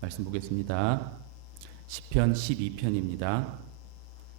말씀 보겠습니다. 시편 12편입니다.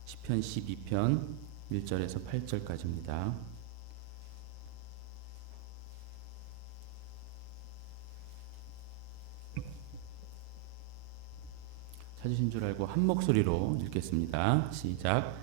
시편 12편 1절에서 8절까지입니다. 찾으신 줄 알고 한 목소리로 읽겠습니다. 시작.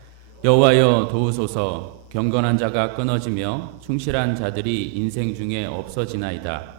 여호와여 도우소서. 경건한 자가 끊어지며 충실한 자들이 인생 중에 없어지나이다.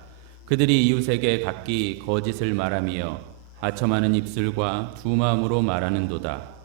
그들이 이웃에게 각기 거짓을 말하며 아첨하는 입술과 두 마음으로 말하는도다.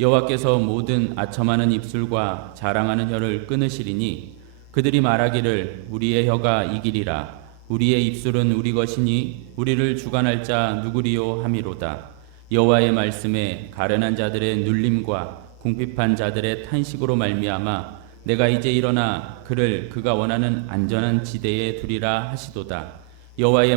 여호와께서 모든 아첨하는 입술과 자랑하는 혀를 끊으시리니 그들이 말하기를 우리의 혀가 이기리라. 우리의 입술은 우리 것이니 우리를 주관할 자 누구리요 함이로다. 여호와의 말씀에 가련한 자들의 눌림과 궁핍한 자들의 탄식으로 말미암아 내가 이제 일어나 그를 그가 원하는 안전한 지대에 두리라 하시도다. 여호와의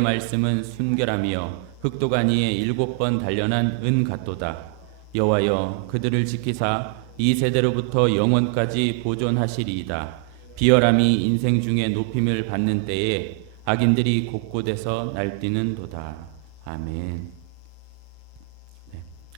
말씀은 순결하며 흑도가니에 7번 단련한 은 같도다. 여호와여 그들을 지키사 이 세대로부터 영원까지 보존하시리이다. 비열함이 인생 중에 높임을 받는 때에 악인들이 곳곳에서 날뛰는도다. 아멘.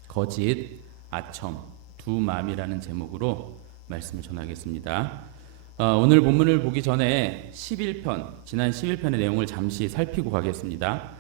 거짓, 아첨, 두 마음이라는 제목으로 말씀을 전하겠습니다. 오늘 본문을 보기 전에 11편, 지난 11편의 내용을 잠시 살피고 가겠습니다.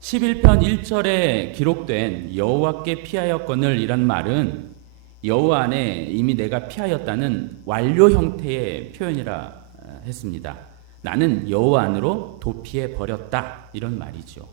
11편 1절에 기록된 여호와께 피하였거늘 이란 말은 여호와 안에 이미 내가 피하였다는 완료 형태의 표현이라 했습니다. 나는 여호와 안으로 도피해 버렸다 이런 말이죠.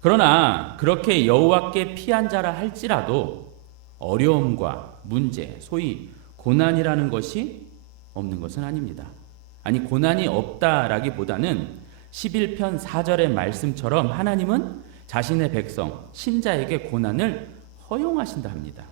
그러나 그렇게 여호와께 피한 자라 할지라도 어려움과 문제, 소위 고난이라는 것이 없는 것은 아닙니다. 아니 고난이 없다라기보다는 11편 4절의 말씀처럼 하나님은 자신의 백성, 신자에게 고난을 허용하신다 합니다.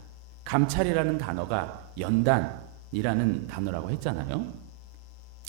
감찰이라는 단어가 연단이라는 단어라고 했잖아요.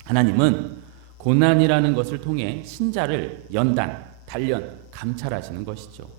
하나님은 고난이라는 것을 통해 신자를 연단, 단련, 감찰하시는 것이죠.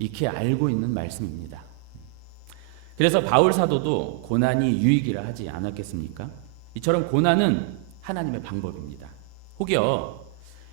익히 알고 있는 말씀입니다. 그래서 바울 사도도 고난이 유익이라 하지 않았겠습니까? 이처럼 고난은 하나님의 방법입니다. 혹여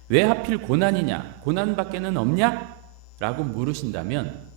왜 하필 고난이냐? 고난밖에는 없냐? 라고 물으신다면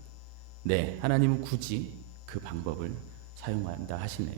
네, 하나님은 굳이 그 방법을 사용한다 하시네요.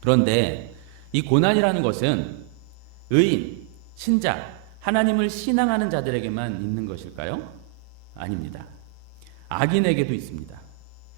그런데 이 고난이라는 것은 의인, 신자, 하나님을 신앙하는 자들에게만 있는 것일까요? 아닙니다. 악인에게도 있습니다.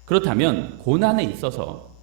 그렇다면 고난에 있어서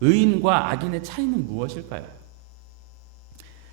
의인과 악인의 차이는 무엇일까요?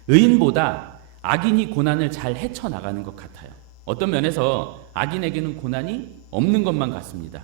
의인보다 악인이 고난을 잘 헤쳐나가는 것 같아요. 어떤 면에서 악인에게는 고난이 없는 것만 같습니다.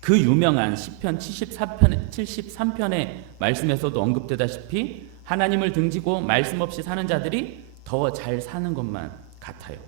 그 유명한 시편 73편의 말씀에서도 언급되다시피 하나님을 등지고 말씀 없이 사는 자들이 더 잘 사는 것만 같아요.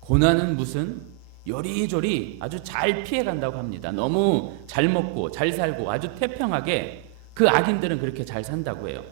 고난은 무슨 요리조리 아주 잘 피해간다고 합니다. 너무 잘 먹고 잘 살고 아주 태평하게 그 악인들은 그렇게 잘 산다고 해요.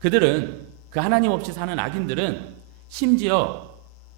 그들은 그 하나님 없이 사는 악인들은 심지어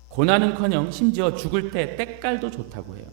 고난은커녕 심지어 죽을 때 때깔도 좋다고 해요.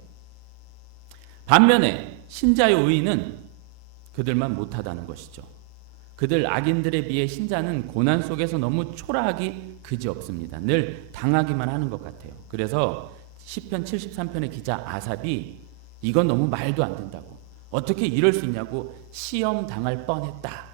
반면에 신자의 의인은 그들만 못하다는 것이죠. 그들 악인들에 비해 신자는 고난 속에서 너무 초라하기 그지없습니다. 늘 당하기만 하는 것 같아요. 그래서 시편 73편의 기자 아삽이 이건 너무 말도 안 된다고, 어떻게 이럴 수 있냐고 시험 당할 뻔했다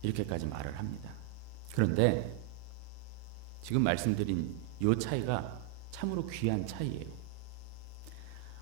이렇게까지 말을 합니다. 그런데 지금 말씀드린 이 차이가 참으로 귀한 차이예요.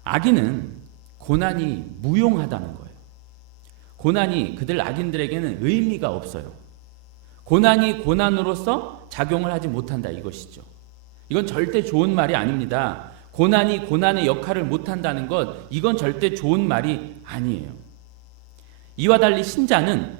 악인은 고난이 무용하다는 거예요. 고난이 그들 악인들에게는 의미가 없어요. 고난이 고난으로서 작용을 하지 못한다 이것이죠. 이건 절대 좋은 말이 아닙니다. 고난이 고난의 역할을 못한다는 것, 이건 절대 좋은 말이 아니에요. 이와 달리 신자는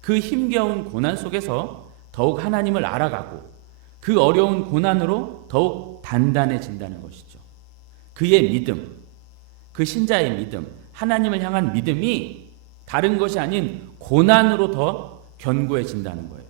그 힘겨운 고난 속에서 더욱 하나님을 알아가고 그 어려운 고난으로 더욱 단단해진다는 것이죠. 그의 믿음, 그 신자의 믿음, 하나님을 향한 믿음이 다른 것이 아닌 고난으로 더 견고해진다는 거예요.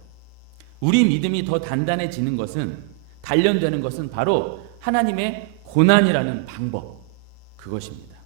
우리 믿음이 더 단단해지는 것은, 단련되는 것은 바로 하나님의 고난이라는 방법, 그것입니다.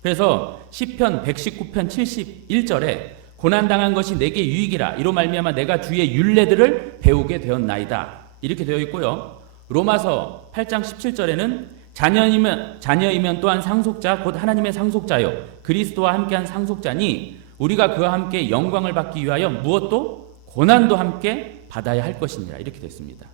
그래서 시편 119편 71절에 고난당한 것이 내게 유익이라 이로 말미암아 내가 주의 율례들을 배우게 되었나이다 이렇게 되어 있고요. 로마서 8장 17절에는 자녀이면 또한 상속자 곧 하나님의 상속자요 그리스도와 함께한 상속자니 우리가 그와 함께 영광을 받기 위하여 무엇도 고난도 함께 받아야 할 것이니라 이렇게 됐습니다.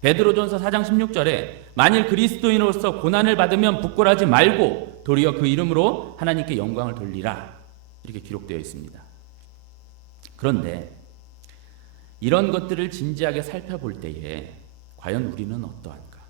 베드로전서 4장 16절에 만일 그리스도인으로서 고난을 받으면 부끄러워하지 말고 도리어 그 이름으로 하나님께 영광을 돌리라 이렇게 기록되어 있습니다. 그런데 이런 것들을 진지하게 살펴볼 때에 과연 우리는 어떠한가?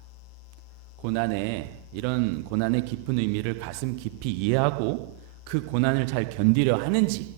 이런 고난의 깊은 의미를 가슴 깊이 이해하고 그 고난을 잘 견디려 하는지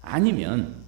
아니면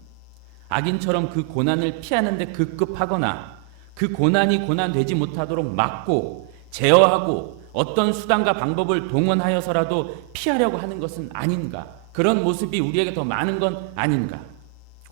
악인처럼 그 고난을 피하는 데 급급하거나 그 고난이 고난되지 못하도록 막고 제어하고 어떤 수단과 방법을 동원하여서라도 피하려고 하는 것은 아닌가? 그런 모습이 우리에게 더 많은 건 아닌가?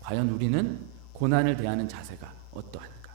과연 우리는 고난을 대하는 자세가 어떠한가?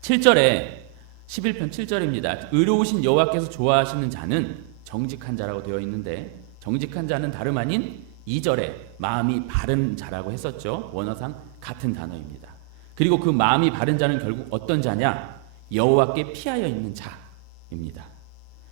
7절에 11편 7절입니다. 의로우신 여호와께서 좋아하시는 자는 정직한 자라고 되어 있는데 정직한 자는 다름 아닌 2절에 마음이 바른 자라고 했었죠. 원어상 같은 단어입니다. 그리고 그 마음이 바른 자는 결국 어떤 자냐? 여호와께 피하여 있는 자입니다.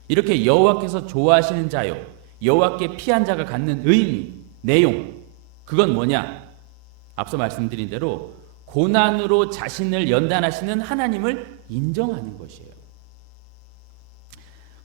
이렇게 여호와께서 좋아하시는 자요 여호와께 피한 자가 갖는 의미, 내용 그건 뭐냐? 앞서 말씀드린 대로 고난으로 자신을 연단하시는 하나님을 인정하는 것이에요.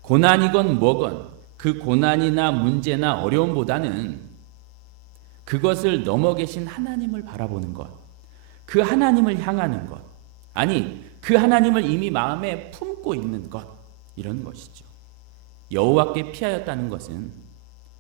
고난이건 뭐건 그 고난이나 문제나 어려움보다는 그것을 넘어 계신 하나님을 바라보는 것, 그 하나님을 향하는 것, 아니 그 하나님을 이미 마음에 품고 있는 것 이런 것이죠. 여호와께 피하였다는 것은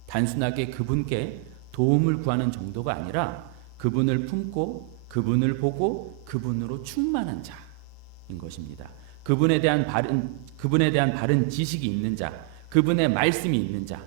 단순하게 그분께 도움을 구하는 정도가 아니라 그분을 품고 그분을 보고 그분으로 충만한 자인 것입니다. 그분에 대한 바른 지식이 있는 자, 그분의 말씀이 있는 자,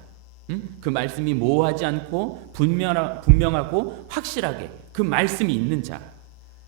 그 말씀이 모호하지 않고 분명하고 확실하게 그 말씀이 있는 자,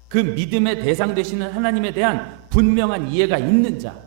그 믿음의 대상 되시는 하나님에 대한 분명한 이해가 있는 자,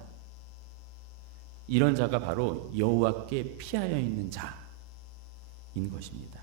이런 자가 바로 여호와께 피하여 있는 자인 것입니다.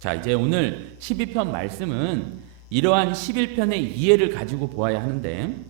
자, 이제 오늘 12편 말씀은 이러한 11편의 이해를 가지고 보아야 하는데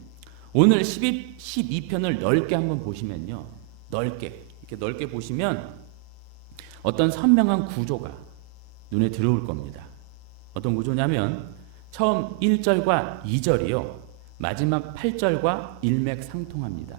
오늘 12편을 넓게 한번 보시면요. 이렇게 넓게 보시면 어떤 선명한 구조가 눈에 들어올 겁니다. 어떤 구조냐면 처음 1절과 2절이요. 마지막 8절과 일맥상통합니다.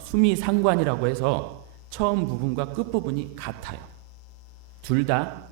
수미상관이라고 해서 처음 부분과 끝부분이 같아요. 둘 다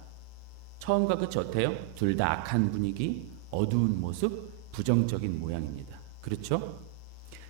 처음과 끝이 어때요? 둘 다 악한 분위기, 어두운 모습, 부정적인 모양입니다. 그렇죠?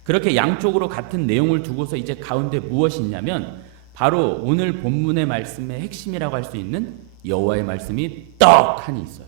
그렇게 양쪽으로 같은 내용을 두고서 이제 가운데 무엇이 있냐면 바로 오늘 본문의 말씀의 핵심이라고 할 수 있는 여호와의 말씀이 떡하니 있어요.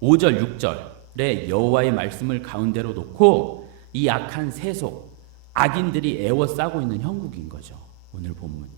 5절, 6절에 여호와의 말씀을 가운데로 놓고 이 악한 세속, 악인들이 애워싸고 있는 형국인 거죠. 오늘 본문이.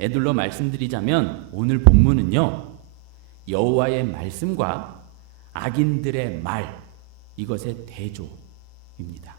애들로 말씀드리자면 오늘 본문은요. 여호와의 말씀과 악인들의 말, 이것의 대조입니다.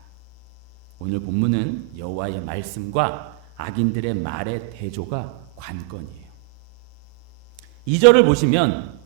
오늘 본문은 여호와의 말씀과 악인들의 말의 대조가 관건이에요. 2절을 보시면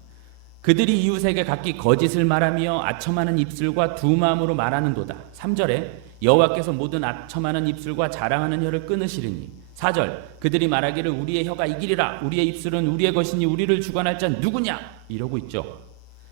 그들이 이웃에게 각기 거짓을 말하며 아첨하는 입술과 두 마음으로 말하는도다. 3절에 여호와께서 모든 아첨하는 입술과 자랑하는 혀를 끊으시리니 4절 그들이 말하기를 우리의 혀가 이기리라 우리의 입술은 우리의 것이니 우리를 주관할 자 누구냐 이러고 있죠.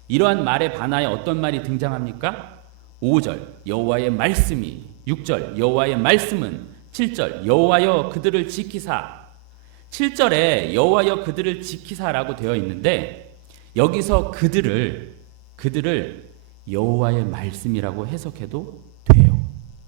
이러한 말에 반하여 어떤 말이 등장합니까? 5절 여호와의 말씀이 6절 여호와의 말씀은 7절 여호와여 그들을 지키사 7절에 여호와여 그들을 지키사라고 되어 있는데 여기서 그들을 여호와의 말씀이라고 해석해도 돼요.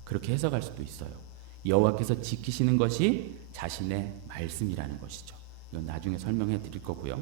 그렇게 해석할 수도 있어요. 여호와께서 지키시는 것이 자신의 말씀이라는 것이죠. 이건 나중에 설명해 드릴 거고요.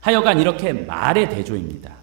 하여간 이렇게 말의 대조입니다.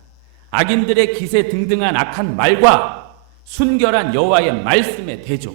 악인들의 기세 등등한 악한 말과 순결한 여호와의 말씀의 대조,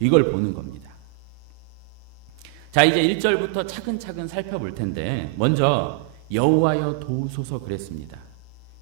이걸 보는 겁니다. 자, 이제 1절부터 차근차근 살펴볼 텐데 먼저 여호와여 도우소서 그랬습니다.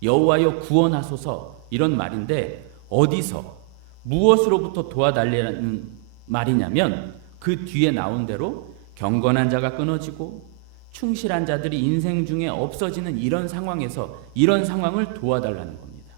여호와여 구원하소서 이런 말인데 어디서 무엇으로부터 도와달라는 말이냐면 그 뒤에 나온 대로 경건한 자가 끊어지고 충실한 자들이 인생 중에 없어지는 이런 상황에서 이런 상황을 도와달라는 겁니다.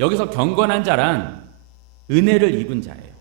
여기서 경건한 자란 은혜를 입은 자예요.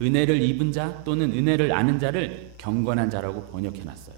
은혜를 입은 자 또는 은혜를 아는 자를 경건한 자라고 번역해놨어요.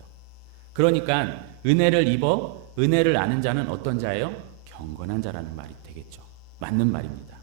그러니까 은혜를 입어 은혜를 아는 자는 어떤 자예요? 경건한 자라는 말이 되겠죠. 맞는 말입니다.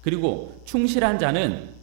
그리고 충실한 자는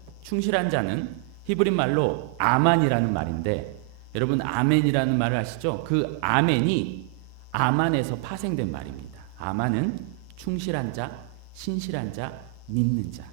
히브리 말로 아만이라는 말인데, 여러분 아멘이라는 말을 아시죠? 그 아멘이 아만에서 파생된 말입니다. 아만은 충실한 자, 신실한 자, 믿는 자,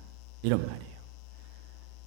이런 말이에요.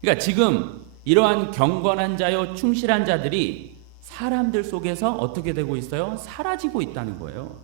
그러니까 지금 이러한 경건한 자요 충실한 자들이 사람들 속에서 어떻게 되고 있어요? 사라지고 있다는 거예요.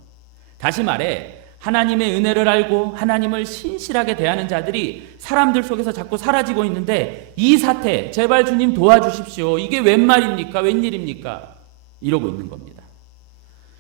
다시 말해 하나님의 은혜를 알고 하나님을 신실하게 대하는 자들이 사람들 속에서 자꾸 사라지고 있는데, 이 사태 제발 주님 도와주십시오. 이게 웬 말입니까? 웬일입니까? 이러고 있는 겁니다.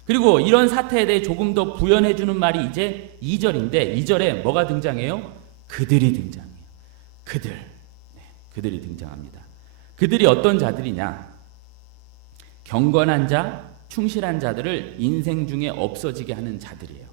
그리고 이런 사태에 대해 조금 더 부연해 주는 말이 이제 2절인데, 2절에 뭐가 등장해요? 그들이 등장해요. 그들이 등장합니다. 그들이 어떤 자들이냐? 경건한 자, 충실한 자들을 인생 중에 없어지게 하는 자들이에요.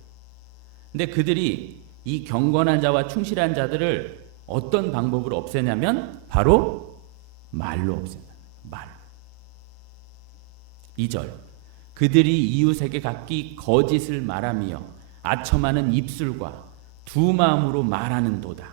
근데 그들이 이 경건한 자와 충실한 자들을 어떤 방법으로 없애냐면 바로 말로 없앤다. 말. 2절. 그들이 이웃에게 각기 거짓을 말하며 아첨하는 입술과 두 마음으로 말하는도다.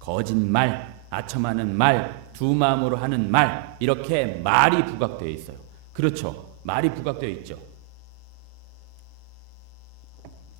거짓말, 아첨하는 말, 두 마음으로 하는 말, 이렇게 말이 부각되어 있어요. 그렇죠. 말이 부각되어 있죠.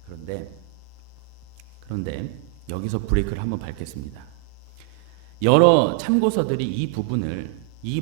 그런데 여기서 브레이크를 한번 밟겠습니다. 여러 참고서들이 이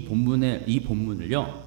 본문을요,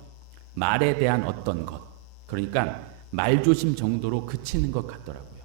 말에 대한 어떤 것, 그러니까 말조심 정도로 그치는 것 같더라고요.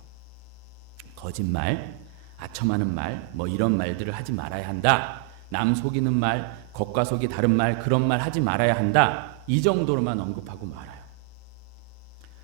거짓말, 아첨하는 말, 뭐 이런 말들을 하지 말아야 한다. 남 속이는 말, 겉과 속이 다른 말, 그런 말 하지 말아야 한다. 이 정도로만 언급하고 말아요.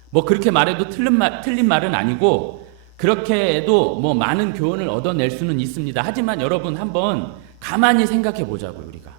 뭐 그렇게 말해도 틀린 말은 아니고, 그렇게 해도 뭐 많은 교훈을 얻어낼 수는 있습니다. 하지만 여러분 한번 가만히 생각해 보자고요, 우리가.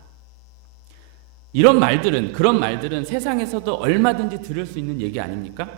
그런 말들은 세상에서도 얼마든지 들을 수 있는 얘기 아닙니까?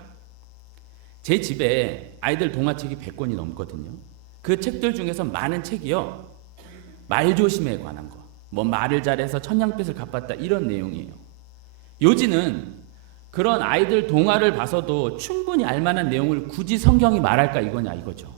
제 집에 아이들 동화책이 100권이 넘거든요. 그 책들 중에서 많은 책이요, 말조심에 관한 거, 뭐 말을 잘해서 천냥빚을 갚았다, 이런 내용이에요. 요지는 그런 아이들 동화를 봐서도 충분히 알만한 내용을 굳이 성경이 말할까 이거죠.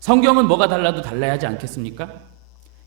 성경은 뭐가 달라도 달라야 하지 않겠습니까?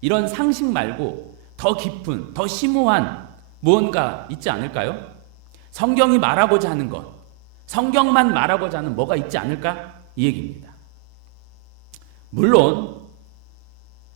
이런 상식 말고 더 깊은, 더 심오한 무언가 있지 않을까요? 성경이 말하고자 하는 것, 성경만 말하고자 하는 뭐가 있지 않을까? 이 얘기입니다. 물론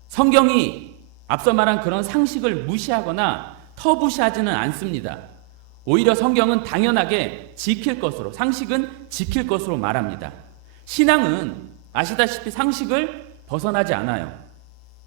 성경이 앞서 말한 그런 상식을 무시하거나 터부시하지는 않습니다. 오히려 성경은 당연하게 지킬 것으로, 상식은 지킬 것으로 말합니다. 신앙은 아시다시피 상식을 벗어나지 않아요.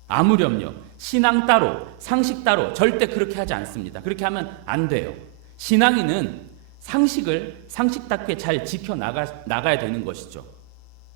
아무렴요. 신앙 따로, 상식 따로 절대 그렇게 하지 않습니다. 그렇게 하면 안 돼요. 신앙인은 상식을 상식답게 잘 지켜나가야 되는 것이죠.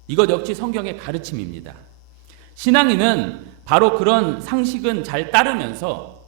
이것 역시 성경의 가르침입니다. 신앙인은 바로 그런 상식은 잘 따르면서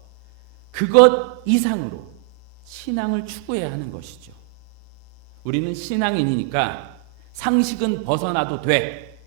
그것 이상으로 신앙을 추구해야 하는 것이죠. 우리는 신앙인이니까 상식은 벗어나도 돼.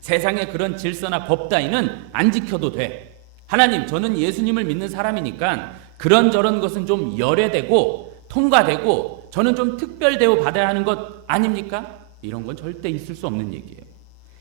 세상에 그런 질서나 법 따위는 안 지켜도 돼. 하나님, 저는 예수님을 믿는 사람이니까 그런저런 것은 좀 열애되고 통과되고 저는 좀 특별 대우 받아야 하는 것 아닙니까? 이런 건 절대 있을 수 없는 얘기예요.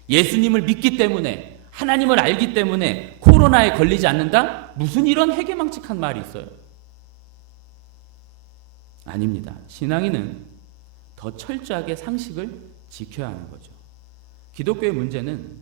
예수님을 믿기 때문에, 하나님을 알기 때문에 코로나에 걸리지 않는다? 무슨 이런 해괴망측한 말이 있어요? 아닙니다. 신앙인은 더 철저하게 상식을 지켜야 하는 거죠. 기독교의 문제는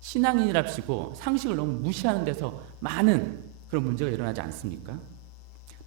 신앙인이랍시고 상식을 너무 무시하는 데서 많은 그런 문제가 일어나지 않습니까?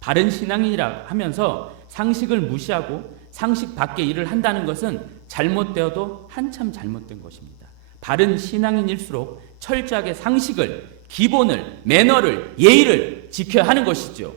바른 신앙인이라 하면서 상식을 무시하고 상식 밖의 일을 한다는 것은 잘못되어도 한참 잘못된 것입니다. 바른 신앙인일수록 철저하게 상식을, 기본을, 매너를, 예의를 지켜야 하는 것이죠.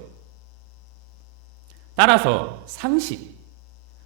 따라서 상식,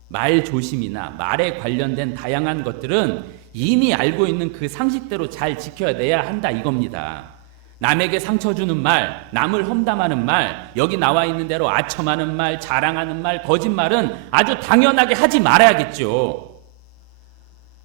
말 조심이나 말에 관련된 다양한 것들은 이미 알고 있는 그 상식대로 잘 지켜내야 한다 이겁니다. 남에게 상처 주는 말, 남을 험담하는 말, 여기 나와 있는 대로 아첨하는 말, 자랑하는 말, 거짓말은 아주 당연하게 하지 말아야겠죠.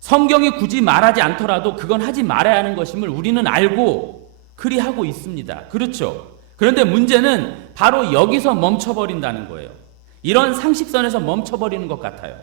성경이 굳이 말하지 않더라도 그건 하지 말아야 하는 것임을 우리는 알고 그리하고 있습니다. 그렇죠? 그런데 문제는 바로 여기서 멈춰버린다는 거예요. 이런 상식선에서 멈춰버리는 것 같아요.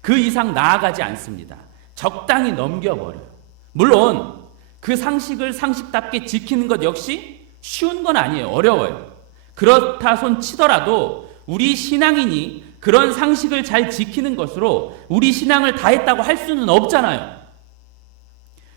그 이상 나아가지 않습니다. 적당히 넘겨버려요. 물론 그 상식을 상식답게 지키는 것 역시 쉬운 건 아니에요. 어려워요. 그렇다 손 치더라도 우리 신앙인이 그런 상식을 잘 지키는 것으로 우리 신앙을 다했다고 할 수는 없잖아요.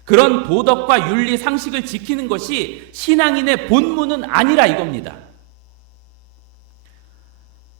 그런 도덕과 윤리 상식을 지키는 것이 신앙인의 본문은 아니라 이겁니다.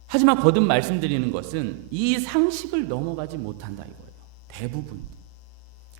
하지만 거듭 말씀드리는 것은 이 상식을 넘어가지 못한다 이거예요. 대부분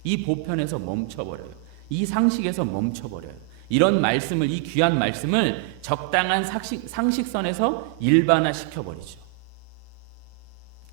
이 보편에서 멈춰버려요. 이 상식에서 멈춰버려요. 이런 말씀을, 이 귀한 말씀을 적당한 상식선에서 일반화시켜버리죠.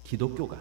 기독교가,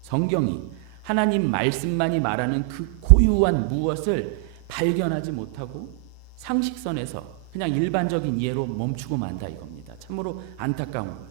성경이 하나님 말씀만이 말하는 그 고유한 무엇을 발견하지 못하고 상식선에서 그냥 일반적인 이해로 멈추고 만다 이겁니다. 참으로 안타까운 거예요.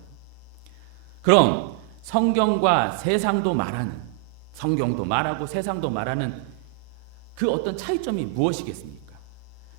그럼 성경과 세상도 말하는, 성경도 말하고 세상도 말하는 그 어떤 차이점이 무엇이겠습니까?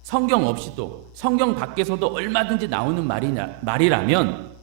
성경 없이도, 성경 밖에서도 얼마든지 나오는 말이라면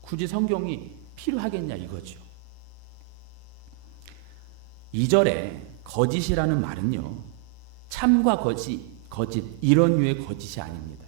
굳이 성경이 필요하겠냐 이거죠. 2절에 거짓이라는 말은요, 참과 거짓 이런 류의 거짓이 아닙니다.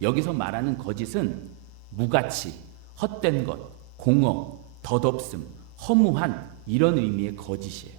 여기서 말하는 거짓은 무가치, 헛된 것, 공허, 덧없음, 허무한 이런 의미의 거짓이에요.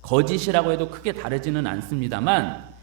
거짓이라고 해도 크게 다르지는 않습니다만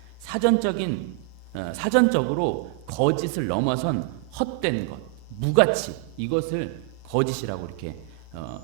사전적으로 거짓을 넘어선 헛된 것, 무가치 이것을 거짓이라고 이렇게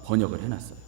번역을 해놨어요.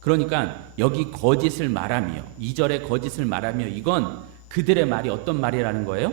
그러니까 여기 거짓을 말하며 2절에 거짓을 말하며 이건 그들의 말이 어떤 말이라는 거예요?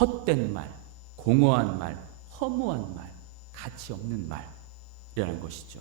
헛된 말, 공허한 말, 허무한 말, 가치 없는 말이라는 것이죠.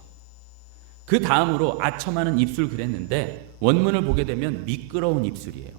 그 다음으로 아첨하는 입술 그랬는데 원문을 보게 되면 미끄러운 입술이에요.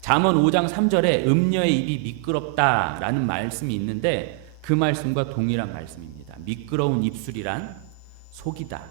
잠언 5장 3절에 음녀의 입이 미끄럽다라는 말씀이 있는데 그 말씀과 동일한 말씀입니다. 미끄러운 입술이란 속이다,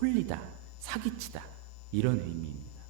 홀리다, 사기치다 이런 의미입니다.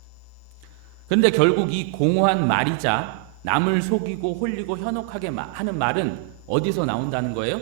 그런데 결국 이 공허한 말이자 남을 속이고 홀리고 현혹하게 하는 말은 어디서 나온다는 거예요?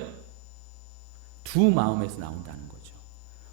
두 마음에서 나온다는 거죠.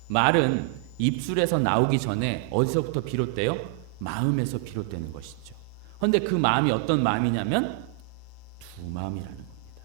말은 입술에서 나오기 전에 어디서부터 비롯돼요? 마음에서 비롯되는 것이죠. 그런데 그 마음이 어떤 마음이냐면 두 마음이라는 겁니다.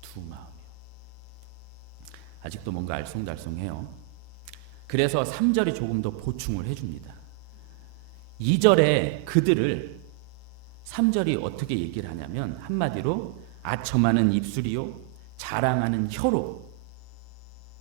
두 마음이요. 아직도 뭔가 알쏭달쏭해요. 그래서 3절이 조금 더 보충을 해줍니다. 2절에 그들을 3절이 어떻게 얘기를 하냐면 한마디로 아첨하는 입술이요 자랑하는 혀로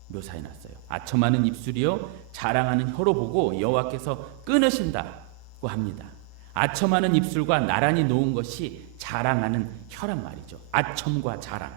묘사해놨어요. 아첨하는 입술이요 자랑하는 혀로 보고 여호와께서 끊으신다고 합니다. 아첨하는 입술과 나란히 놓은 것이 자랑하는 혀란 말이죠. 아첨과 자랑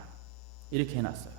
이렇게 해놨어요.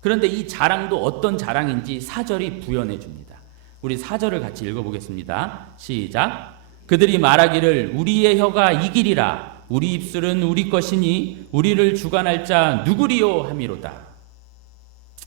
그런데 이 자랑도 어떤 자랑인지 4절이 부연해 줍니다. 우리 4절을 같이 읽어보겠습니다. 시작. 그들이 말하기를 우리의 혀가 이기리라. 우리 입술은 우리 것이니 우리를 주관할 자 누구리요 함이로다.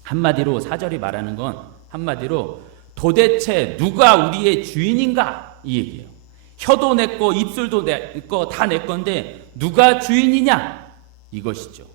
한마디로 4절이 말하는 건 한마디로 도대체 누가 우리의 주인인가 이 얘기예요. 혀도 내 거, 입술도 내 거, 다 내 건데 누가 주인이냐 이것이죠.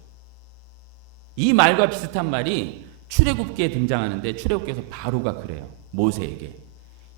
이 말과 비슷한 말이 출애굽기에 등장하는데 출애굽기에서 바로가 그래요. 모세에게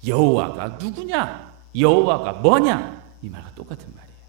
여호와가 누구냐? 여호와가 뭐냐? 이 말과 똑같은 말이에요.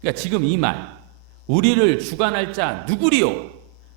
그러니까 지금 이 말 우리를 주관할 자 누구리요?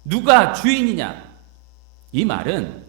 누가 주인이냐? 이 말은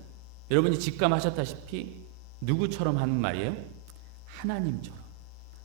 여러분이 직감하셨다시피 누구처럼 하는 말이에요? 하나님처럼.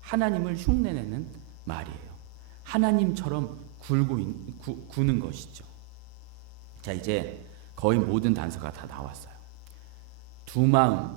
하나님을 흉내내는 말이에요. 하나님처럼 구는 것이죠. 자, 이제 거의 모든 단서가 다 나왔어요. 두 마음,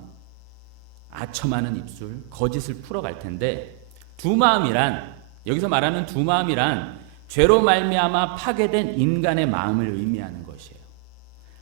아첨하는 입술, 거짓을 풀어갈 텐데 두 마음이란 여기서 말하는 두 마음이란 죄로 말미암아 파괴된 인간의 마음을 의미하는 것이에요.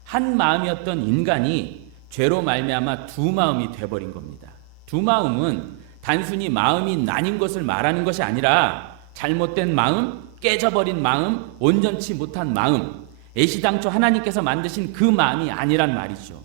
한 마음이었던 인간이 죄로 말미암아 두 마음이 돼버린 겁니다. 두 마음은 단순히 마음이 나뉜 것을 말하는 것이 아니라 잘못된 마음, 깨져버린 마음, 온전치 못한 마음, 애시당초 하나님께서 만드신 그 마음이 아니란 말이죠.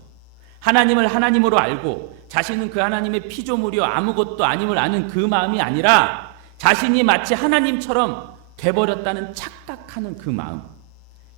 하나님을 하나님으로 알고 자신은 그 하나님의 피조물이요 아무것도 아님을 아는 그 마음이 아니라 자신이 마치 하나님처럼 돼버렸다는 착각하는 그 마음,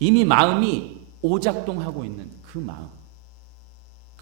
이미 마음이 오작동하고 있는 그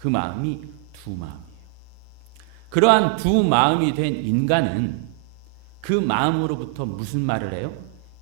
마음이 두 마음이에요. 그러한 두 마음이 된 인간은 그 마음으로부터 무슨 말을 해요?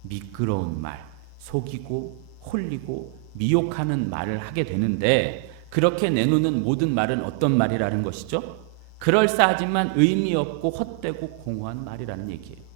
미끄러운 말, 속이고 홀리고 미혹하는 말을 하게 되는데, 그렇게 내놓는 모든 말은 어떤 말이라는 것이죠? 그럴싸하지만 의미 없고 헛되고 공허한 말이라는 얘기예요.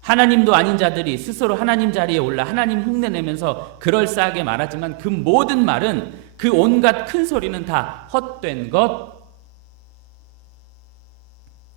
하나님도 아닌 자들이 스스로 하나님 자리에 올라 하나님 흉내내면서 그럴싸하게 말하지만 그 모든 말은, 그 온갖 큰 소리는 다 헛된 것.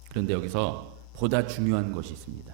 그런데 여기서 보다 중요한 것이 있습니다.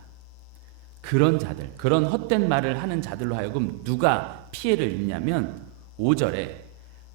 그런 자들, 그런 헛된 말을 하는 자들로 하여금 누가 피해를 입냐면 5절에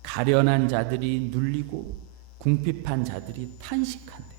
가련한 자들이 눌리고 궁핍한 자들이 탄식한대요.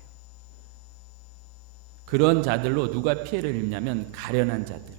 그런 자들로 누가 피해를 입냐면 가련한 자들,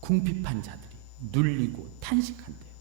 궁핍한 자들이 눌리고 탄식한대요.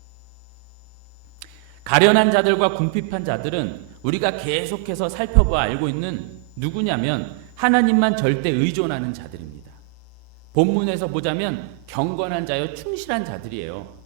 가련한 자들과 궁핍한 자들은 우리가 계속해서 살펴봐 알고 있는 누구냐면 하나님만 절대 의존하는 자들입니다. 본문에서 보자면 경건한 자여 충실한 자들이에요.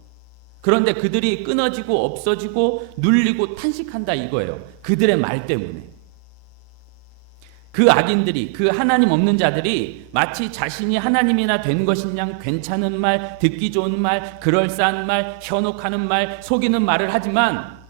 그런데 그들이 끊어지고 없어지고 눌리고 탄식한다 이거예요. 그들의 말 때문에. 그 악인들이, 그 하나님 없는 자들이 마치 자신이 하나님이나 된 것인 양 괜찮은 말, 듣기 좋은 말, 그럴싸한 말, 현혹하는 말, 속이는 말을 하지만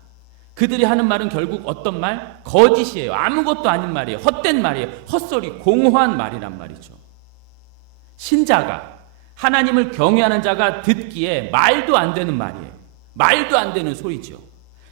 그들이 하는 말은 결국 어떤 말? 거짓이에요. 아무것도 아닌 말이에요. 헛된 말이에요. 헛소리, 공허한 말이란 말이죠. 신자가, 하나님을 경외하는 자가 듣기에 말도 안 되는 말이에요. 말도 안 되는 소리죠.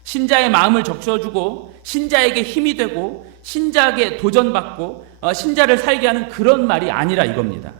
신자의 마음을 적셔주고 신자에게 힘이 되고 신자에게 도전받고 신자를 살게 하는 그런 말이 아니라 이겁니다.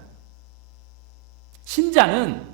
신자는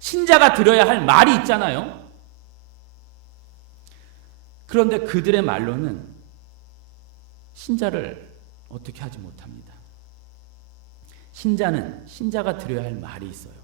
신자가 들어야 할 말이 있잖아요. 그런데 그들의 말로는 신자를 어떻게 하지 못합니다. 신자는 신자가 들어야 할 말이 있어요.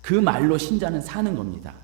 그 말로 신자는 사는 겁니다.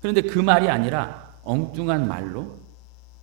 그런데 그 말이 아니라 엉뚱한 말로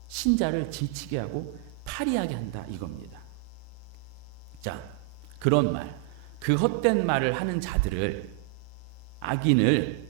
신자를 지치게 하고 파리하게 한다 이겁니다. 자, 그런 말, 그 헛된 말을 하는 자들을, 악인을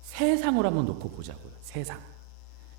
세상으로 한번 놓고 보자고요.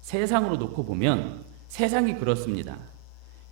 세상으로 놓고 보면 세상이 그렇습니다.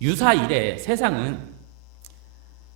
유사 이래 세상은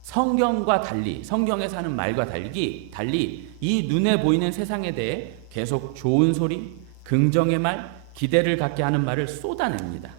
성경과 달리, 성경에서 하는 말과 달리 이 눈에 보이는 세상에 대해 계속 좋은 소리, 긍정의 말, 기대를 갖게 하는 말을 쏟아냅니다.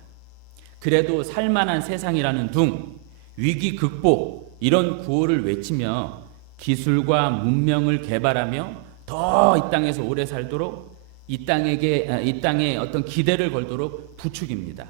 그래도 살만한 세상이라는 둥, 위기 극복, 이런 구호를 외치며 기술과 문명을 개발하며 더 이 땅에서 오래 살도록 이 땅에 어떤 기대를 걸도록 부추깁니다.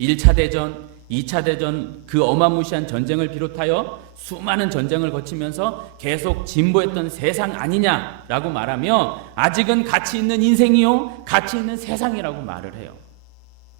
1차 대전, 2차 대전, 그 어마무시한 전쟁을 비롯하여 수많은 전쟁을 거치면서 계속 진보했던 세상 아니냐라고 말하며 아직은 가치 있는 인생이요, 가치 있는 세상이라고 말을 해요.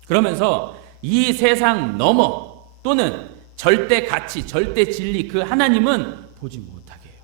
그러면서 이 세상 너머 또는 절대 가치, 절대 진리, 그 하나님은 보지 못하게 해요.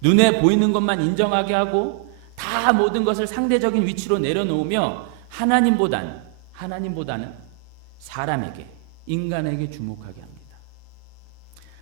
눈에 보이는 것만 인정하게 하고 다 모든 것을 상대적인 위치로 내려놓으며 하나님보다는 사람에게, 인간에게 주목하게 합니다.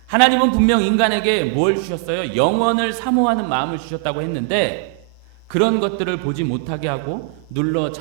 하나님은 분명 인간에게 뭘 주셨어요? 영원을 사모하는 마음을 주셨다고 했는데 그런 것들을 보지 못하게 하고 눌러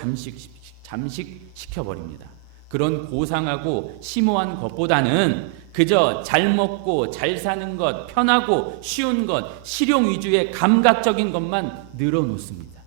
잠식시켜버립니다. 그런 고상하고 심오한 것보다는 그저 잘 먹고 잘 사는 것, 편하고 쉬운 것, 실용 위주의 감각적인 것만 늘어놓습니다.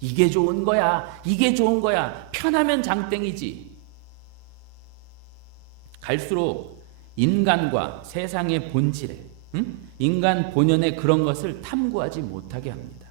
이게 좋은 거야, 이게 좋은 거야, 편하면 장땡이지. 갈수록 인간과 세상의 본질에, 인간 본연의 그런 것을 탐구하지 못하게 합니다.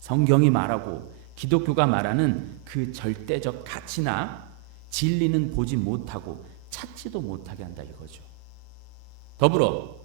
성경이 말하고 기독교가 말하는 그 절대적 가치나 진리는 보지 못하고 찾지도 못하게 한다 이거죠. 더불어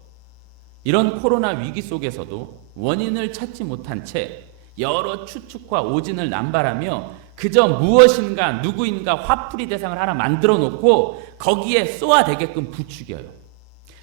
이런 코로나 위기 속에서도 원인을 찾지 못한 채 여러 추측과 오진을 남발하며 그저 무엇인가 누구인가 화풀이 대상을 하나 만들어 놓고 거기에 쏘아대게끔 부추겨요.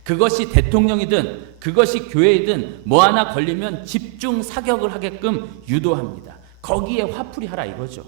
그것이 대통령이든 그것이 교회이든 뭐 하나 걸리면 집중 사격을 하게끔 유도합니다. 거기에 화풀이 하라 이거죠.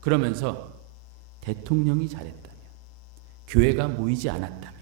그러면서 대통령이 잘했다면, 교회가 모이지 않았다면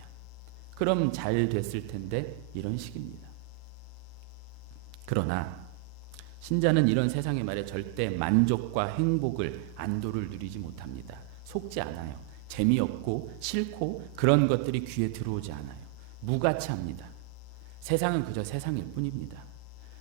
그럼 잘 됐을 텐데 이런 식입니다. 그러나 신자는 이런 세상의 말에 절대 만족과 행복을, 안도를 누리지 못합니다. 속지 않아요. 재미없고 싫고 그런 것들이 귀에 들어오지 않아요. 무가치합니다. 세상은 그저 세상일 뿐입니다.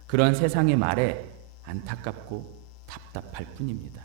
그런 세상의 말에 안타깝고 답답할 뿐입니다.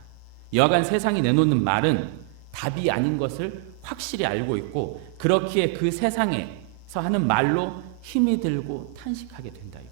여하간 세상이 내놓는 말은 답이 아닌 것을 확실히 알고 있고, 그렇기에 그 세상에서 하는 말로 힘이 들고 탄식하게 된다 이거죠.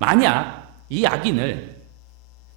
만약 이 악인을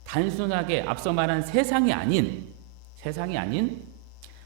단순하게 앞서 말한 세상이 아닌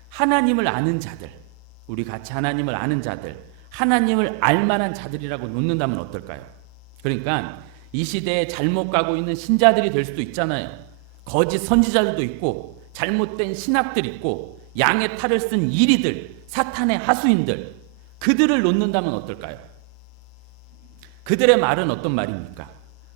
하나님을 아는 자들, 우리 같이 하나님을 아는 자들, 하나님을 알만한 자들이라고 놓는다면 어떨까요? 그러니까 이 시대에 잘못 가고 있는 신자들이 될 수도 있잖아요. 거짓 선지자들도 있고 잘못된 신학들 있고 양의 탈을 쓴 이리들, 사탄의 하수인들, 그들을 놓는다면 어떨까요? 그들의 말은 어떤 말입니까?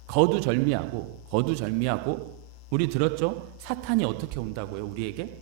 거두절미하고 우리 들었죠? 사탄이 어떻게 온다고요? 우리에게?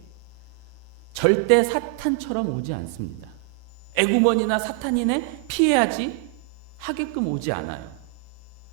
절대 사탄처럼 오지 않습니다. 에구먼이나 사탄이네 피해야지 하게끔 오지 않아요.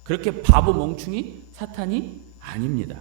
그렇게 바보 멍충이 사탄이 아닙니다.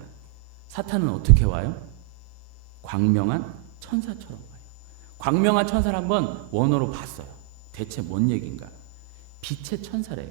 사탄은 어떻게 와요? 광명한 천사처럼 와요. 광명한 천사를 한번 원어로 봤어요. 대체 뭔 얘기인가? 빛의 천사래요.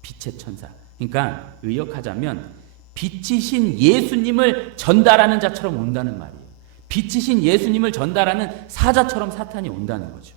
빛의 천사. 그러니까 의역하자면 빛이신 예수님을 전달하는 자처럼 온다는 말이에요. 빛이신 예수님을 전달하는 사자처럼 사탄이 온다는 거죠.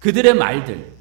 그들의 말들,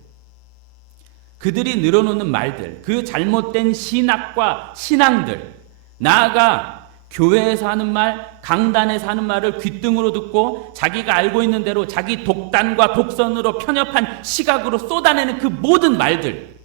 그들이 늘어놓는 말들, 그 잘못된 신학과 신앙들, 나아가 교회에서 하는 말, 강단에서 하는 말을 귓등으로 듣고 자기가 알고 있는 대로 자기 독단과 독선으로 편협한 시각으로 쏟아내는 그 모든 말들.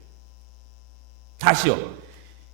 다시요.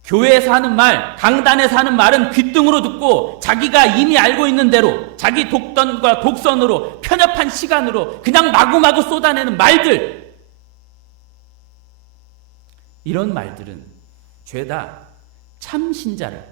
교회에서 하는 말, 강단에서 하는 말은 귓등으로 듣고 자기가 이미 알고 있는 대로 자기 독단과 독선으로 편협한 시간으로 그냥 마구마구 쏟아내는 말들. 이런 말들은 죄다 참 신자를,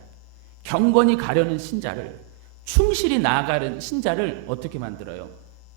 경건히 가려는 신자를, 충실히 나아가는 신자를 어떻게 만들어요?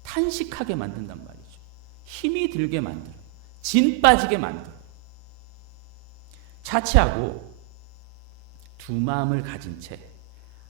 탄식하게 만든단 말이죠. 힘이 들게 만들어요. 진 빠지게 만들어요. 차치하고 두 마음을 가진 채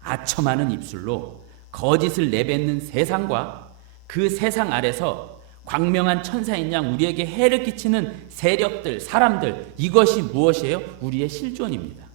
아첨하는 입술로 거짓을 내뱉는 세상과 그 세상 아래서 광명한 천사인 양 우리에게 해를 끼치는 세력들, 사람들, 이것이 무엇이에요? 우리의 실존입니다.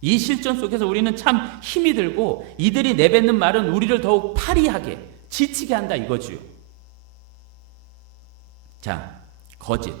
이 실존 속에서 우리는 참 힘이 들고 이들이 내뱉는 말은 우리를 더욱 파리하게, 지치게 한다 이거지요. 자, 거짓,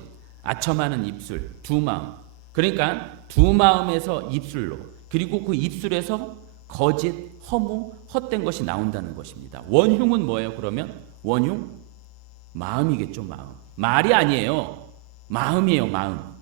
아첨하는 입술, 두 마음. 그러니까 두 마음에서 입술로, 그리고 그 입술에서 거짓, 허무, 헛된 것이 나온다는 것입니다. 원흉은 뭐예요? 그러면 원흉? 마음이겠죠. 마음. 말이 아니에요. 마음이에요. 마음.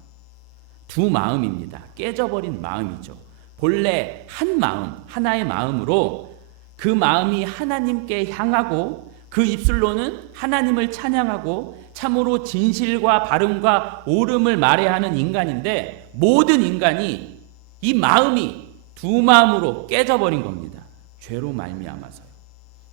두 마음입니다. 깨져버린 마음이죠. 본래 한 마음, 하나의 마음으로 그 마음이 하나님께 향하고 그 입술로는 하나님을 찬양하고 참으로 진실과 바름과 옳음을 말해야 하는 인간인데, 모든 인간이 이 마음이 두 마음으로 깨져버린 겁니다. 죄로 말미암아서요.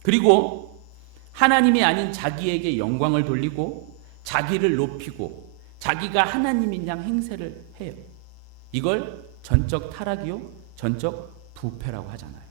그리고 하나님이 아닌 자기에게 영광을 돌리고 자기를 높이고 자기가 하나님인 양 행세를 해요. 이걸 전적 타락이요, 전적 부패라고 하잖아요.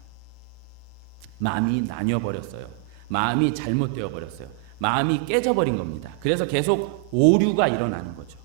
마음이 나뉘어버렸어요. 마음이 잘못되어 버렸어요. 마음이 깨져버린 겁니다. 그래서 계속 오류가 일어나는 거죠.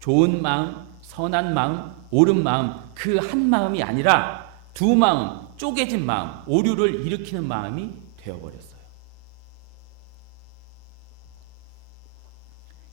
좋은 마음, 선한 마음, 옳은 마음, 그 한 마음이 아니라 두 마음, 쪼개진 마음, 오류를 일으키는 마음이 되어버렸어요.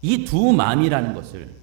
이 두 마음이라는 것을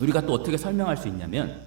우리가 또 어떻게 설명할 수 있냐면,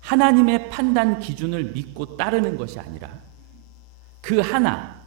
하나님의 판단 기준을 믿고 따르는 것이 아니라 그 하나,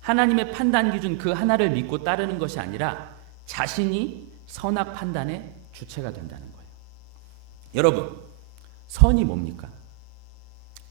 하나님의 판단 기준 그 하나를 믿고 따르는 것이 아니라 자신이 선악 판단의 주체가 된다는 거예요. 여러분, 선이 뭡니까?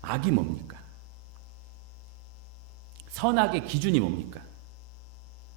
악이 뭡니까? 선악의 기준이 뭡니까?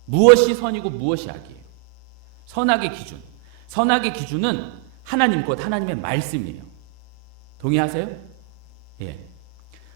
무엇이 선이고 무엇이 악이에요? 선악의 기준. 선악의 기준은 하나님, 곧 하나님의 말씀이에요. 동의하세요? 예.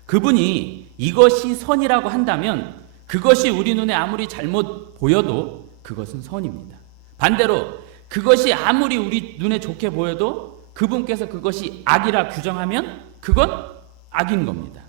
그분이 이것이 선이라고 한다면 그것이 우리 눈에 아무리 잘못 보여도 그것은 선입니다. 반대로 그것이 아무리 우리 눈에 좋게 보여도 그분께서 그것이 악이라 규정하면 그건 악인 겁니다.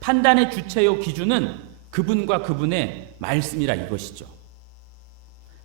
판단의 주체요 기준은 그분과 그분의 말씀이라 이것이죠.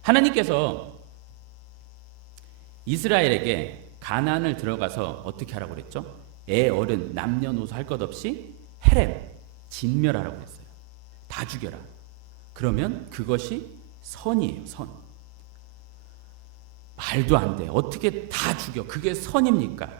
하나님께서 이스라엘에게 가나안을 들어가서 어떻게 하라고 그랬죠? 애, 어른, 남녀노소 할 것 없이 헤렘, 진멸하라고 했어요. 다 죽여라. 그러면 그것이 선이에요. 선. 말도 안 돼. 어떻게 다 죽여? 그게 선입니까?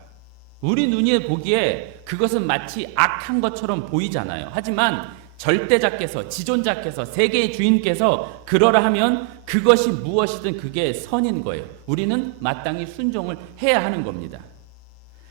우리 눈에 보기에 그것은 마치 악한 것처럼 보이잖아요. 하지만 절대자께서, 지존자께서, 세계의 주인께서 그러라 하면 그것이 무엇이든 그게 선인 거예요. 우리는 마땅히 순종을 해야 하는 겁니다.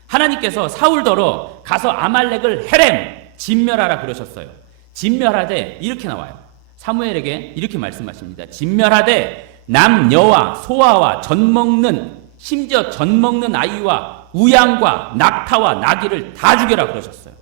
하나님께서 사울더러 가서 아말렉을 헤렘, 진멸하라 그러셨어요. 진멸하되 이렇게 나와요. 사무엘에게 이렇게 말씀하십니다. 진멸하되 남녀와 소아와 젖먹는, 심지어 젖먹는 아이와 우양과 낙타와 나귀를 다 죽여라 그러셨어요.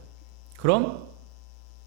그럼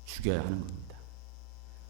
죽여야 하는 겁니다.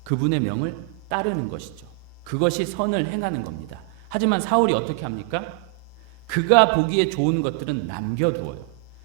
그분의 명을 따르는 것이죠. 그것이 선을 행하는 겁니다. 하지만 사울이 어떻게 합니까? 그가 보기에 좋은 것들은 남겨두어요.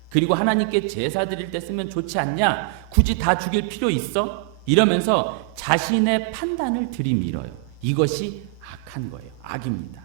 그리고 하나님께 제사 드릴 때 쓰면 좋지 않냐? 굳이 다 죽일 필요 있어? 이러면서 자신의 판단을 들이밀어요. 이것이 악한 거예요. 악입니다.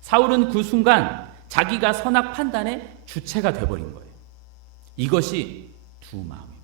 사울은 그 순간 자기가 선악 판단의 주체가 되어버린 거예요. 이것이 두 마음입니다.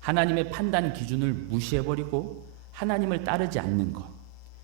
하나님의 판단 기준을 무시해버리고 하나님을 따르지 않는 것,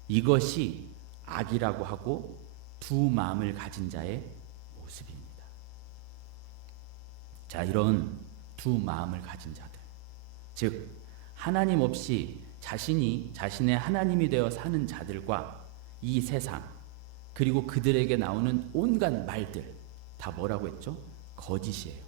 이것이 악이라고 하고 두 마음을 가진 자의 모습입니다. 자, 이런 두 마음을 가진 자들, 즉 하나님 없이 자신이 자신의 하나님이 되어 사는 자들과 이 세상, 그리고 그들에게 나오는 온갖 말들 다 뭐라고 했죠? 거짓이에요.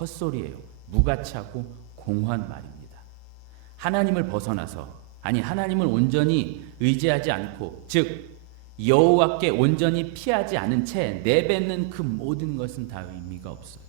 헛소리예요. 무가치하고 공허한 말입니다. 하나님을 벗어나서, 아니 하나님을 온전히 의지하지 않고, 즉 여호와께 온전히 피하지 않은 채 내뱉는 그 모든 것은 다 의미가 없어요.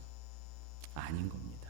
아닌 겁니다.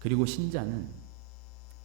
그리고 신자는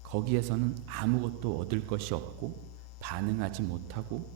거기에서는 아무것도 얻을 것이 없고 반응하지 못하고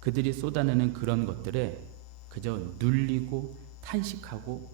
그들이 쏟아내는 그런 것들에 그저 눌리고 탄식하고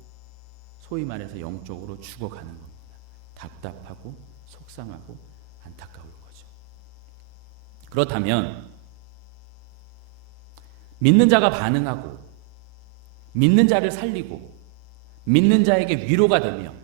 소위 말해서 영적으로 죽어가는 겁니다. 답답하고 속상하고 안타까울 거죠. 그렇다면 믿는 자가 반응하고 믿는 자를 살리고 믿는 자에게 위로가 되며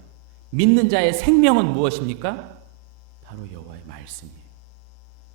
믿는 자의 생명은 무엇입니까? 바로 여호와의 말씀이에요.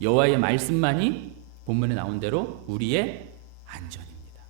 여호와의 말씀만이 본문에 나온 대로 우리의 안전입니다.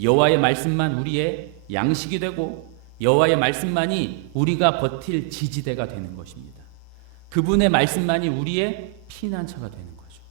여호와의 말씀만 우리의 양식이 되고 여호와의 말씀만이 우리가 버틸 지지대가 되는 것입니다. 그분의 말씀만이 우리의 피난처가 되는 거죠.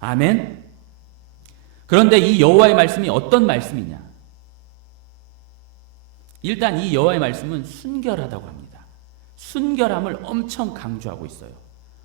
아멘. 그런데 이 여호와의 말씀이 어떤 말씀이냐? 일단 이 여호와의 말씀은 순결하다고 합니다. 순결함을 엄청 강조하고 있어요.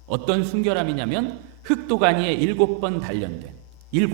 어떤 순결함이냐면 흑도가니에 7번 단련된, 7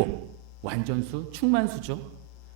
완전수, 충만수죠.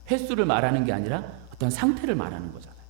횟수를 말하는 게 아니라 어떤 상태를 말하는 거잖아요.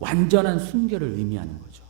완전한 순결을 의미하는 거죠.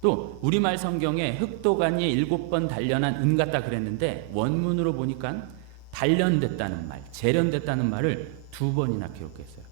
또 우리말 성경에 흑도가니에 7번 단련한 은 같다 그랬는데 원문으로 보니까 단련됐다는 말, 재련됐다는 말을 2번이나 기록했어요.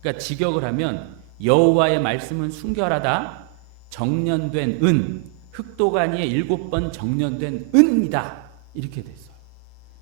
그러니까 직역을 하면 여호와의 말씀은 순결하다, 정련된 은, 흑도가니에 7번 정련된 은이다, 이렇게 됐어요.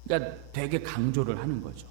그러니까 되게 강조를 하는 거죠.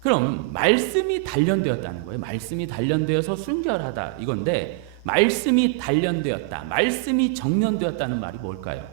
그럼 말씀이 단련되었다는 거예요. 말씀이 단련되어서 순결하다 이건데, 말씀이 단련되었다, 말씀이 정련되었다는 말이 뭘까요?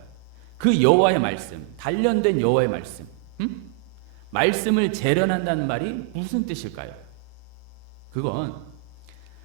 그 여호와의 말씀, 단련된 여호와의 말씀, 말씀을 재련한다는 말이 무슨 뜻일까요? 그건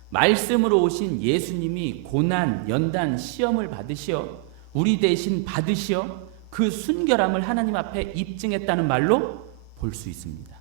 말씀으로 오신 예수님이 고난, 연단, 시험을 받으시어 우리 대신 받으시어 그 순결함을 하나님 앞에 입증했다는 말로 볼 수 있습니다.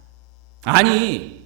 아니,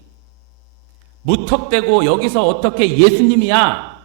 무턱대고 여기서 어떻게 예수님이야?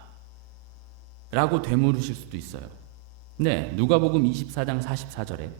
라고 되물으실 수도 있어요. 네, 누가복음 24장 44절에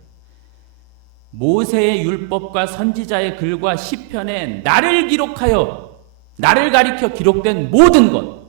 모세의 율법과 선지자의 글과 시편에 나를 기록하여, 나를 가리켜 기록된 모든 것,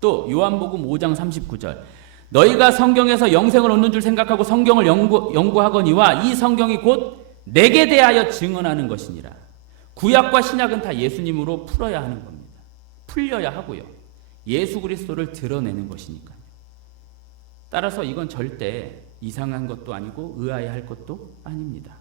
또 요한복음 5장 39절 너희가 성경에서 영생을 얻는 줄 생각하고 성경을 연구하거니와 이 성경이 곧 내게 대하여 증언하는 것이니라. 구약과 신약은 다 예수님으로 풀어야 하는 겁니다. 풀려야 하고요. 예수 그리스도를 드러내는 것이니까요. 따라서 이건 절대 이상한 것도 아니고 의아해 할 것도 아닙니다.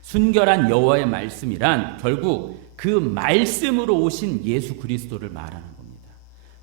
순결한 여호와의 말씀이란 결국 그 말씀으로 오신 예수 그리스도를 말하는 겁니다.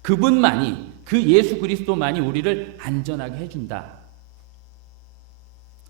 그분만이, 그 예수 그리스도만이 우리를 안전하게 해준다.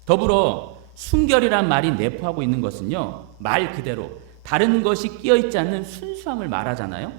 더불어 순결이란 말이 내포하고 있는 것은요, 말 그대로 다른 것이 끼어있지 않는 순수함을 말하잖아요.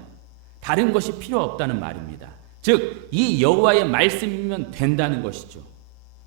다른 것이 필요 없다는 말입니다. 즉, 이 여호와의 말씀이면 된다는 것이죠.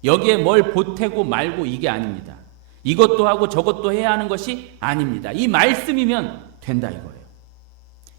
여기에 뭘 보태고 말고 이게 아닙니다. 이것도 하고 저것도 해야 하는 것이 아닙니다. 이 말씀이면 된다 이거예요.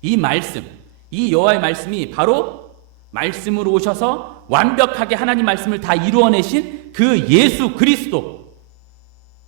이 말씀, 이 여호와의 말씀이 바로 말씀으로 오셔서 완벽하게 하나님 말씀을 다 이루어내신 그 예수 그리스도를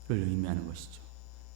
의미하는 것이죠.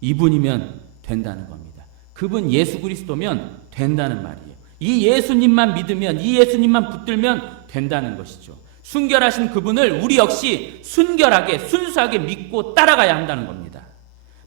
이분이면 된다는 겁니다. 그분 예수 그리스도면 된다는 말이에요. 이 예수님만 믿으면, 이 예수님만 붙들면 된다는 것이죠. 순결하신 그분을 우리 역시 순결하게, 순수하게 믿고 따라가야 한다는 겁니다.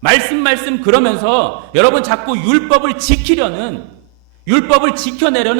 말씀 그러면서 여러분 자꾸 율법을 지켜내려는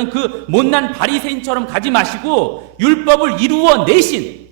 그 못난 바리새인처럼 가지 마시고 율법을 이루어내신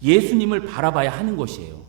예수님을 바라봐야 하는 것이에요.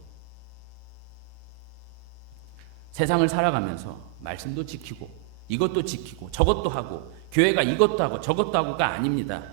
세상을 살아가면서 말씀도 지키고 이것도 지키고 저것도 하고 교회가 이것도 하고 저것도 하고가 아닙니다.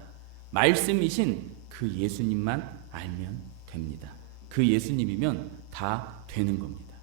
말씀이신 그 예수님만 알면 됩니다. 그 예수님이면 다 되는 겁니다.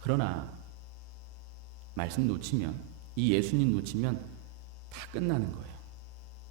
그러나 말씀 놓치면, 이 예수님 놓치면 다 끝나는 거예요.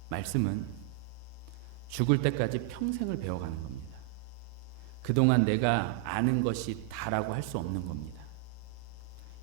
말씀은 죽을 때까지 평생을 배워가는 겁니다. 그동안 내가 아는 것이 다라고 할 수 없는 겁니다.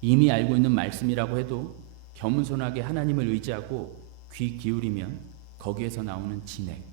이미 알고 있는 말씀이라고 해도 겸손하게 하나님을 의지하고 귀 기울이면 거기에서 나오는 진액이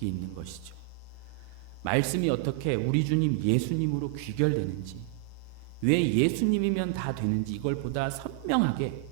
있는 것이죠. 말씀이 어떻게 우리 주님 예수님으로 귀결되는지, 왜 예수님이면 다 되는지 이걸 보다 선명하게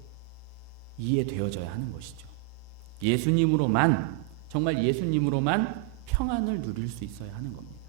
이해되어져야 하는 것이죠. 예수님으로만, 정말 예수님으로만 평안을 누릴 수 있어야 하는 겁니다.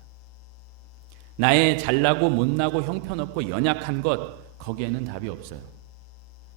나의 잘나고 못나고 형편없고 연약한 것, 거기에는 답이 없어요.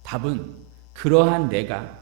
답은 그러한 내가,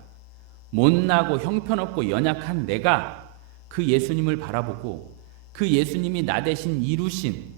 못나고 형편없고 연약한 내가 그 예수님을 바라보고 그 예수님이 나 대신 이루신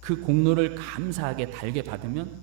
그 공로를 감사하게 달게 받으면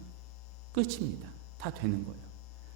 끝입니다. 다 되는 거예요.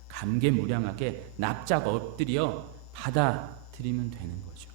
감개무량하게 납작 엎드려 받아들이면 되는 거죠.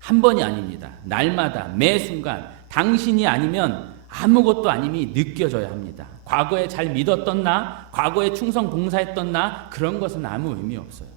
한 번이 아닙니다. 날마다 매 순간 당신이 아니면 아무것도 아님이 느껴져야 합니다. 과거에 잘 믿었던 나, 과거에 충성 봉사했던 나, 그런 것은 아무 의미 없어요.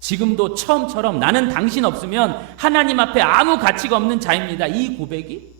지금도 처음처럼 나는 당신 없으면 하나님 앞에 아무 가치가 없는 자입니다. 이 고백이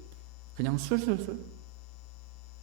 그냥 술술술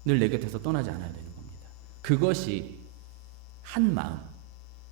늘 내 곁에서 떠나지 않아야 되는 겁니다. 그것이 한 마음,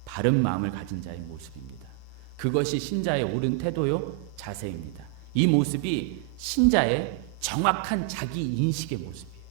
바른 마음을 가진 자의 모습입니다. 그것이 신자의 옳은 태도요, 자세입니다. 이 모습이 신자의 정확한 자기 인식의 모습이에요.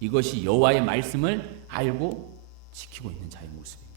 이것이 여호와의 말씀을 알고 지키고 있는 자의 모습입니다.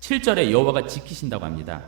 7절에 여호와가 지키신다고 합니다.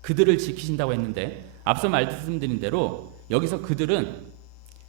그들을 지키신다고 했는데 앞서 말씀드린 대로 여기서 그들은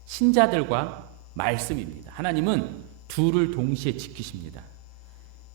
신자들과 말씀입니다. 하나님은 둘을 동시에 지키십니다.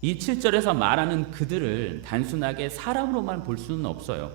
이 7절에서 말하는 그들을 단순하게 사람으로만 볼 수는 없어요.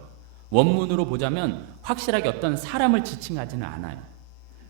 원문으로 보자면 확실하게 어떤 사람을 지칭하지는 않아요.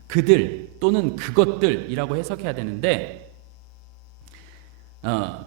그들 또는 그것들이라고 해석해야 되는데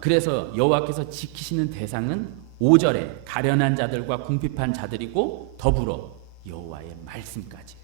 그래서 여호와께서 지키시는 대상은 5절에 가련한 자들과 궁핍한 자들이고 더불어 여호와의 말씀까지.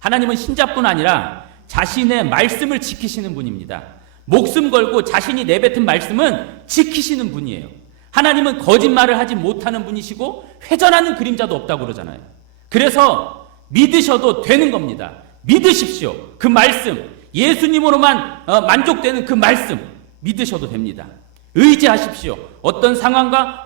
하나님은 신자뿐 아니라 자신의 말씀을 지키시는 분입니다. 목숨 걸고 자신이 내뱉은 말씀은 지키시는 분이에요. 하나님은 거짓말을 하지 못하는 분이시고 회전하는 그림자도 없다고 그러잖아요. 그래서 믿으셔도 되는 겁니다. 믿으십시오. 그 말씀, 예수님으로만 만족되는 그 말씀 믿으셔도 됩니다. 의지하십시오. 어떤 상황과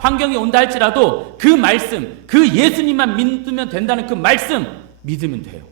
환경이 온다 할지라도 그 말씀, 그 예수님만 믿으면 된다는 그 말씀 믿으면 돼요.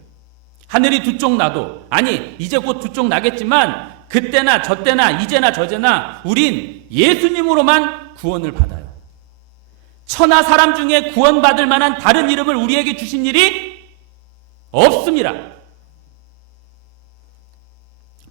하늘이 두 쪽 나도, 아니 이제 곧 두 쪽 나겠지만 그때나 저때나 이제나 저제나 우린 예수님으로만 구원을 받아요. 천하 사람 중에 구원받을 만한 다른 이름을 우리에게 주신 일이 없습니다.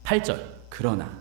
8절, 그러나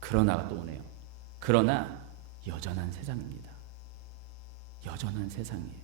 그러나가 또 오네요. 그러나 여전한 세상입니다. 여전한 세상이에요.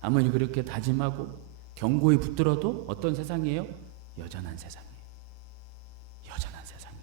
아무리 그렇게 다짐하고 경고에 붙들어도 어떤 세상이에요? 여전한 세상이에요. 여전한 세상이에요.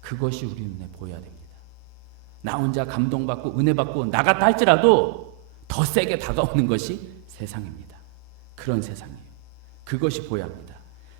그것이 우리 눈에 보여야 됩니다. 나 혼자 감동받고 은혜받고 나갔다 할지라도 더 세게 다가오는 것이 세상입니다. 그런 세상이에요. 그것이 보여야 합니다.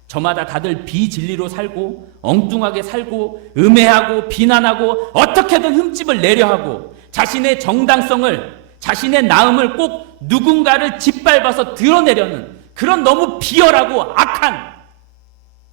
저마다 다들 비진리로 살고 엉뚱하게 살고 음해하고 비난하고 어떻게든 흠집을 내려 하고 자신의 정당성을 자신의 나음을 꼭 누군가를 짓밟아서 드러내려는 그런 너무 비열하고 악한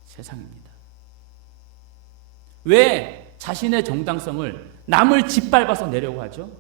세상입니다. 왜 자신의 정당성을 남을 짓밟아서 내려고 하죠?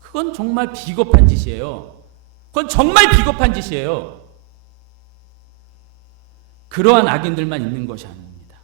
그건 정말 비겁한 짓이에요. 그건 정말 비겁한 짓이에요. 그러한 악인들만 있는 것이 아닙니다.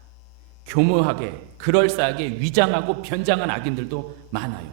교묘하게 그럴싸하게 위장하고 변장한 악인들도 많아요.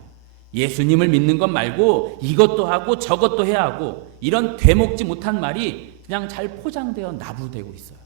예수님을 믿는 것 말고 이것도 하고 저것도 해야 하고 이런 되먹지 못한 말이 그냥 잘 포장되어 나부되고 있어요.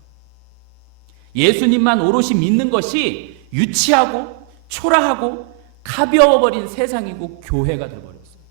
예수님만 오롯이 믿는 것이 유치하고 초라하고 가벼워버린 세상이고 교회가 되어버렸어요.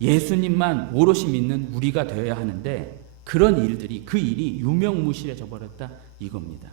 예수님만 오롯이 믿는 우리가 되어야 하는데 그런 일들이 그 일이 유명무실해져 버렸다 이겁니다.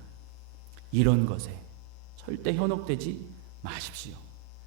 이런 것에 절대 현혹되지 마십시오.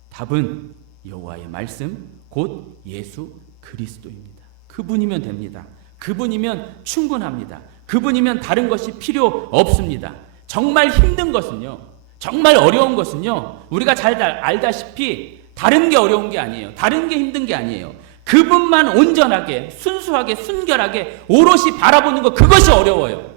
답은 여호와의 말씀 곧 예수 그리스도입니다. 그분이면 됩니다. 그분이면 충분합니다. 그분이면 다른 것이 필요 없습니다. 정말 힘든 것은요, 정말 어려운 것은요, 우리가 잘 알다시피 다른 게 어려운 게 아니에요. 다른 게 힘든 게 아니에요. 그분만 온전하게 순수하게 순결하게 오롯이 바라보는 것, 그것이 어려워요.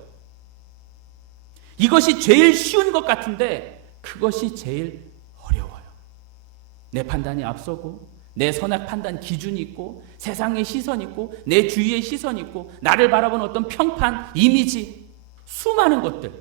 이것이 제일 쉬운 것 같은데 그것이 제일 어려워요. 내 판단이 앞서고 내 선악 판단 기준이 있고 세상의 시선이 있고 내 주위의 시선이 있고 나를 바라보는 어떤 평판, 이미지, 수많은 것들,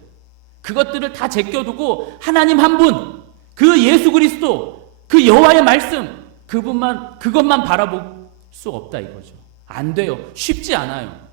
그것들을 다 제껴두고 하나님 한 분, 그 예수 그리스도, 그 여호와의 말씀, 그것만 바라볼 수 없다 이거죠. 안 돼요. 쉽지 않아요.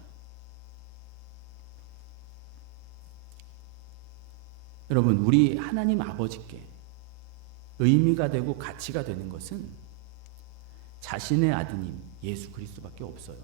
여러분, 우리 하나님 아버지께 의미가 되고 가치가 되는 것은 자신의 아드님 예수 그리스도밖에 없어요.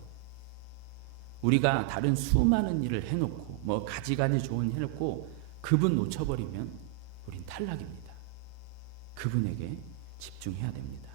우리가 다른 수많은 일을 해놓고 뭐 가지가지 좋은 일 해놓고 그분 놓쳐버리면 우린 탈락입니다. 그분에게 집중해야 됩니다.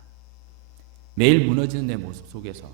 매일 무너지는 내 모습 속에서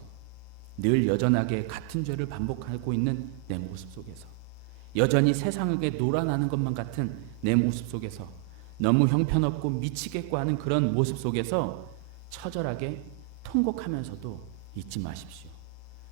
늘 여전하게 같은 죄를 반복하고 있는 내 모습 속에서 여전히 세상에게 놀아나는 것만 같은 내 모습 속에서 너무 형편없고 미치겠고 하는 그런 모습 속에서 처절하게 통곡하면서도 잊지 마십시오.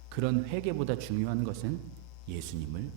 그런 회개보다 중요한 것은 예수님을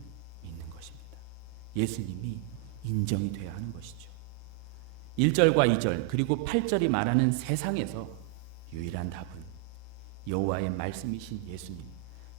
믿는 것입니다. 예수님이 인정이 돼야 하는 것이죠. 1절과 2절 그리고 8절이 말하는 세상에서 유일한 답은 여호와의 말씀이신 예수님,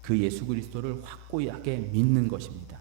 그 예수 그리스도를 확고하게 믿는 것입니다.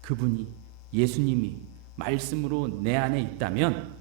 그분이 예수님이 말씀으로 내 안에 있다면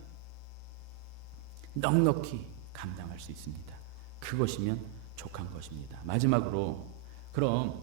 넉넉히 감당할 수 있습니다. 그것이면 족한 것입니다. 마지막으로 그럼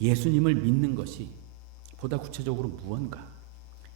예수님을 믿는 것이 보다 구체적으로 무언가?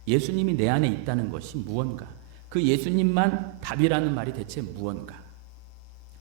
예수님이 내 안에 있다는 것이 무언가? 그 예수님만 답이라는 말이 대체 무언가?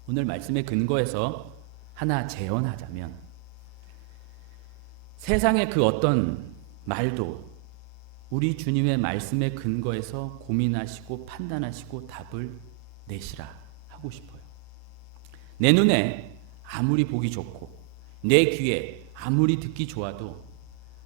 오늘 말씀의 근거에서 하나 재현하자면 세상의 그 어떤 말도 우리 주님의 말씀의 근거에서 고민하시고 판단하시고 답을 내시라 하고 싶어요. 내 눈에 아무리 보기 좋고 내 귀에 아무리 듣기 좋아도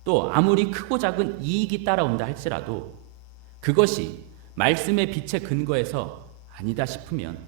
또 아무리 크고 작은 이익이 따라온다 할지라도 그것이 말씀의 빛의 근거에서 아니다 싶으면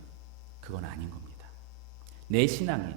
그건 아닌 겁니다. 내 신앙에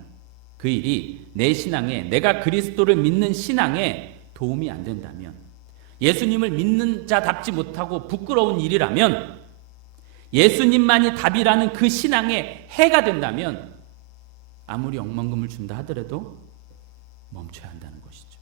그 일이 내 신앙에 내가 그리스도를 믿는 신앙에 도움이 안 된다면 예수님을 믿는 자답지 못하고 부끄러운 일이라면 예수님만이 답이라는 그 신앙에 해가 된다면 아무리 억만금을 준다 하더라도 멈춰야 한다는 것이죠.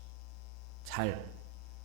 잘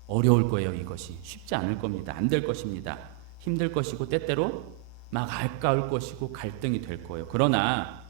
어려울 거예요. 이것이 쉽지 않을 겁니다. 안 될 것입니다. 힘들 것이고 때때로 막 아까울 것이고 갈등이 될 거예요. 그러나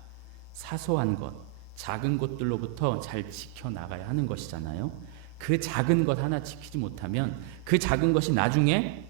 사소한 것, 작은 것들로부터 잘 지켜나가야 하는 것이잖아요. 그 작은 것 하나 지키지 못하면 그 작은 것이 나중에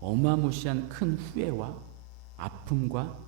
어마무시한 큰 후회와 아픔과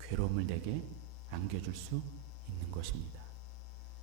괴로움을 내게 안겨줄 수 있는 것입니다.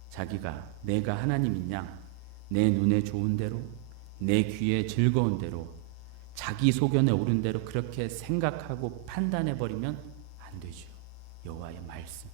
자기가 내가 하나님인 양 내 눈에 좋은 대로 내 귀에 즐거운 대로 자기 소견에 오른 대로 그렇게 생각하고 판단해버리면 안 되죠. 여호와의 말씀,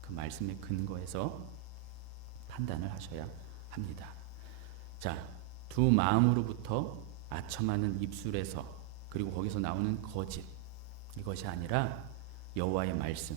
그 말씀의 근거에서 판단을 하셔야 합니다. 자, 두 마음으로부터 아첨하는 입술에서 그리고 거기서 나오는 거짓, 이것이 아니라 여호와의 말씀,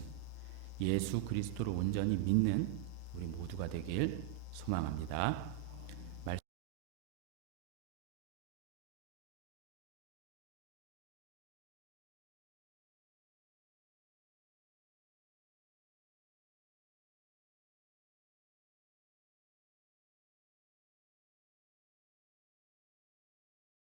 예수 그리스도를 온전히 믿는 우리 모두가 되길 소망합니다.